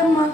అమ్మా.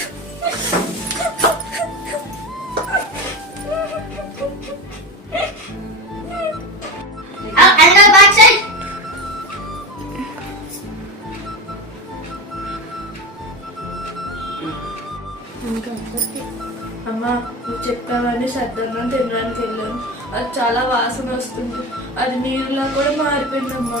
అమ్మా నువ్వు చెప్పావని సద్దన్నం తినడానికి వెళ్ళాను. అది చాలా వాసన వస్తుంది. అది నీరులా కూడా మారిపోయిందమ్మా.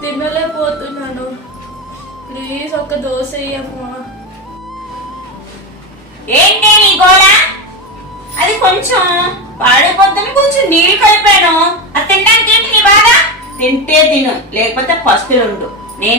తినలేకపోతున్నాను. ప్లీజ్ ఒక దోశ ఇయ్యమ్మా. ఏంటి నీ గోళ? అది కొంచెం పాడైపోద్దని కొంచెం నీళ్ళు కలిపాను. అది తినడానికి ఏంటి నీ బాధ? తింటే తిను, లేకపోతే పస్తులుండు.